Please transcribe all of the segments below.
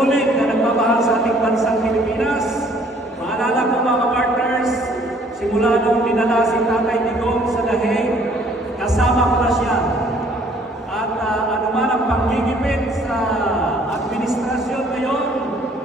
sulit na nagmamahal sa ating bansang Pilipinas. Maalala ko mga partners, simula nung dinala si Tatay Digong sa Dahig, kasama ko na siya. At anuman ang panggigipit sa administrasyon ngayon,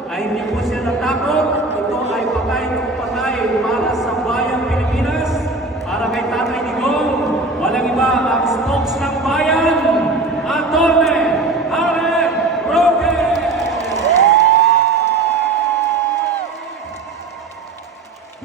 ay hindi po siya natakot. Ito ay patay kung patay para sa bayang Pilipinas, para kay Tatay Digong. Walang iba ang spokes ng bayan, Atty. Harry Roque!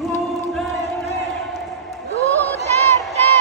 Duterte! Duterte!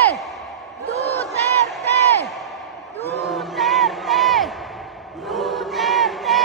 Duterte! Duterte! Duterte!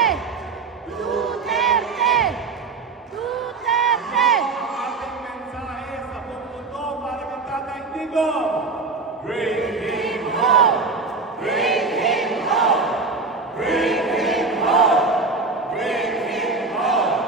Duterte! Duterte! Ating mensahe sa buong mundo para kay Tatay Digong. Bring him home! Bring him home! Bring him home! Bring him home!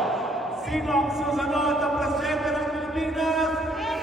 Sino ang susunod na presidente ng Pilipinas?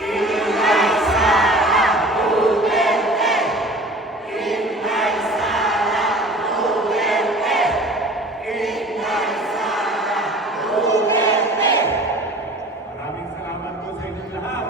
Inay Sara Duterte! Inay Sara Duterte! Inay Sara Duterte! Maraming salamat po sa inyong lahat.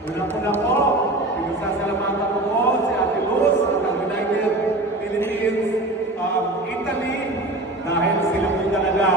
Una-una po, pinasasalamatan ko po si Ate Luz at ang United Philippines Italy dahil sila po talaga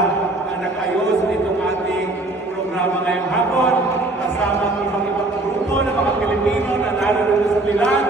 ang nag-ayos nitong ating programa ngayong hapon kasama ang ibang grupo ng mga Pilipino na naroon sa Milan.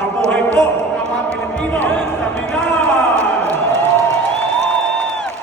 Mabuhay po ang mga Pilipino sa Milan!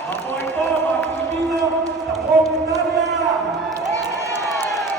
Mabuhay po mga Pilipino sa buong Italia!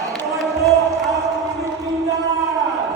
Mabuhay po ang Pilipinas!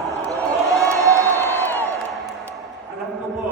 Alam ko po,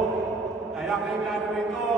kaya kayo narito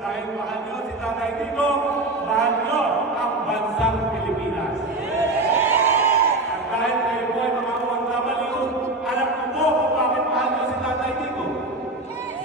dahil mahal nyo si Tatay Digong, mahal nyo ang bansang Pilipinas. At dahil kayo po ay mga OFW, alam ko po kung bakit mahal nyo si Tatay Digong.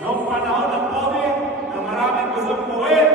Noong panahon ng COVID na maraming gustong buuin,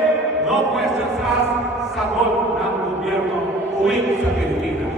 no questions asked, sagot ng gobyerno uwi sa Pilipinas.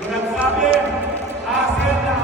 Nung nagsabi, hassle na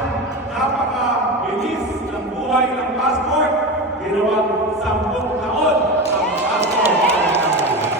napaka-bilis ng buhay ng passport, ginawang 10 taon ang passport ng Pilipinas.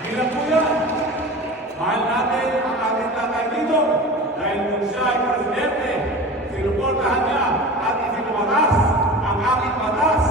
Hindi lang po yan. Mahal natin ang ating Tatay Digong dahil kung siya ay presidente, sinuportahan niya at isinuwatas ang aking batas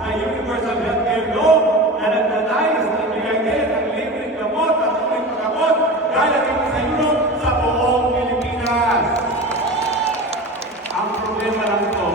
na Universal Healthcare Law na nagnanais na ibigay din ang libreng gamot at libreng paggamot gaya dito sa Europe sa buong Pilipinas. Ang problema lang ito,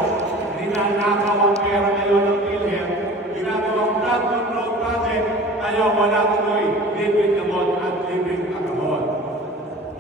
ninanakaw ang pera ngayon ng PhilHealth, ginagawang blood control project, kaya wala tuloy libreng gamot at libreng paggamot.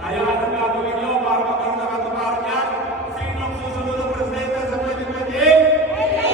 Kaya anong gagawin nyo para magkaroon ng katuparan yan? Sinong susunod ng presidente sa 2028?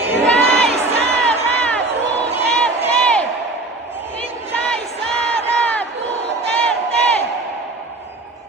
Inay Sara Duterte! Inay Sara Duterte!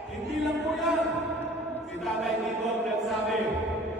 Hindi lang po yan. Si Tatay Digong nagsabi,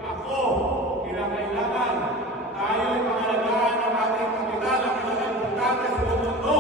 ako, kinakailangan, tayo'y pangalagaan ng ating kapital ang pinag-importante sa buong mundo.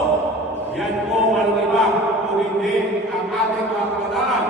Yan po walang iba kung hindi ang ating mga kabataan.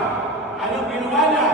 Anong ginawa niya?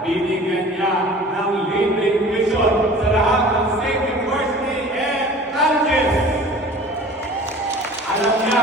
Binigyan niya ng libreng tuition sa lahat ng state university and colleges. Alam niya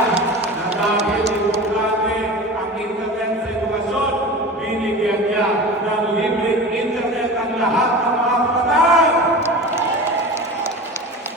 na dahil importante ang internet sa edukasyon, binigyan niya ng libreng internet ang lahat ng mga kabataan.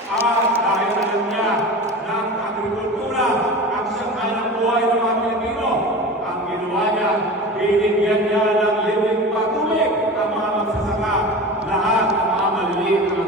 At dahil alam niya na ang agrikultura ang siyangkay ng buhay ng mga Pilipino, ang ginawa niya, binigyan niya ng libreng patubig ang mga magsasaka. Lahat ng mga maliliit na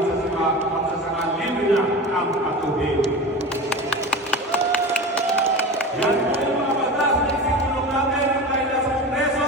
magsasaka libre na ang patubig. Yan po yung mga batas na isinulong natin tayo na sa Kongreso,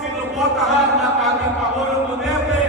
sinuportahan ng ating Pangulong Duterte.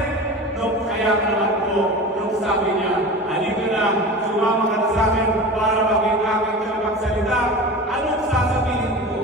Nung kaya naman po, nung sabi niya, halika na, sumama ka na sa akin para maging aking kalapagsalita. Anong sasabihin ko?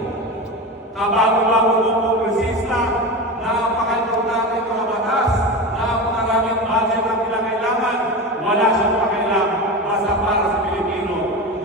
Kabago-bago mo po presista, napaka-importante mga batas, napakaraming budget ang kinakailangan, wala siyang pakailangan, basta para sa Pilipino.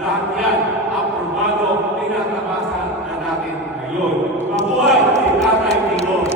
Lahat yan, aprobado, tinatabasan na natin ngayon. Mabuhay si Tatay Digong!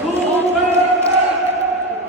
Duterte!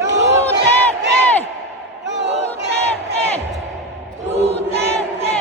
Duterte! Duterte! Duterte!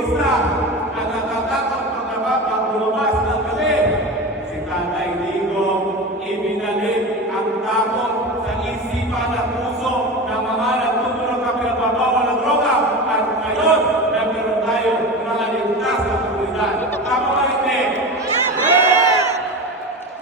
komunista ang natatakot pag lumabas ng gabi. Si Tatay Digong ibinalik ang takot sa isipan at puso ng mga nagtutulong sa pinagbabawal ng droga at ngayon na meron tayo mga ligtas na komunidad. Tama ba hindi?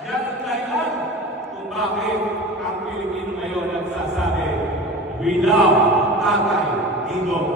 Yan ang dahilan kung bakit ang Pilipino ngayon nagsasabi, we love Tatay Digong.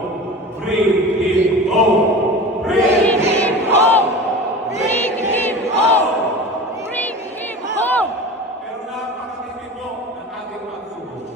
Bring him home! Bring him home! Bring him home! Bring him home! Pero napakatindi po ng ating pagsubok.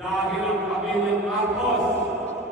Dahil ang pamilyang Marcos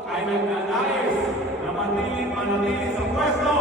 ay nagnanais na manatili sa pwesto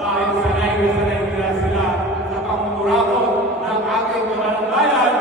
dahil sanay nila sila sa pangmurakot ng ating mga bayan.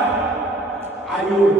Ayun,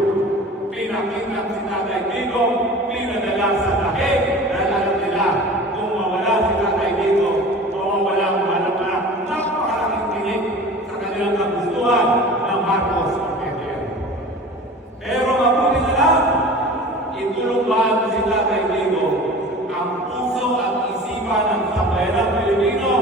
pinakita si Tatay Digong, pinadala sa dahig dahil alam nila kung mawala si Tatay Digong, mawawala ang malaman. Napakalaking tinig sa kanilang kagustuhan ng Marcos Ortega. Pero mabuti na lang, itulungan si Tatay Digong ang puso at isipan ng sambayanang Pilipino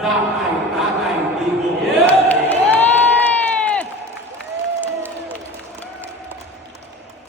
na kay Tatay Digong. Yeah!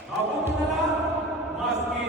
Mabuti na lang, maski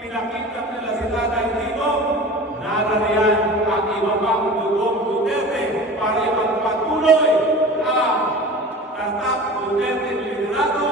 pinakita nila si Tatay Digong, narariyan ang iba pang Dugong Duterte para ipagpatuloy ang tatak Duterte liderato,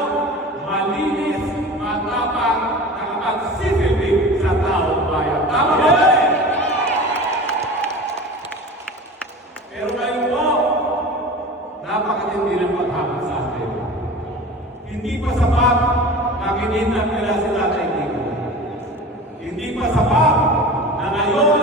malinis, matapang, nakapagsisilbi sa taong bayan. Tama ba? Pero ngayon po, napakatindi ng paghamon sa atin. Hindi pa sapat na kininang nila si Tatay Digong. Hindi pa sapat na ngayon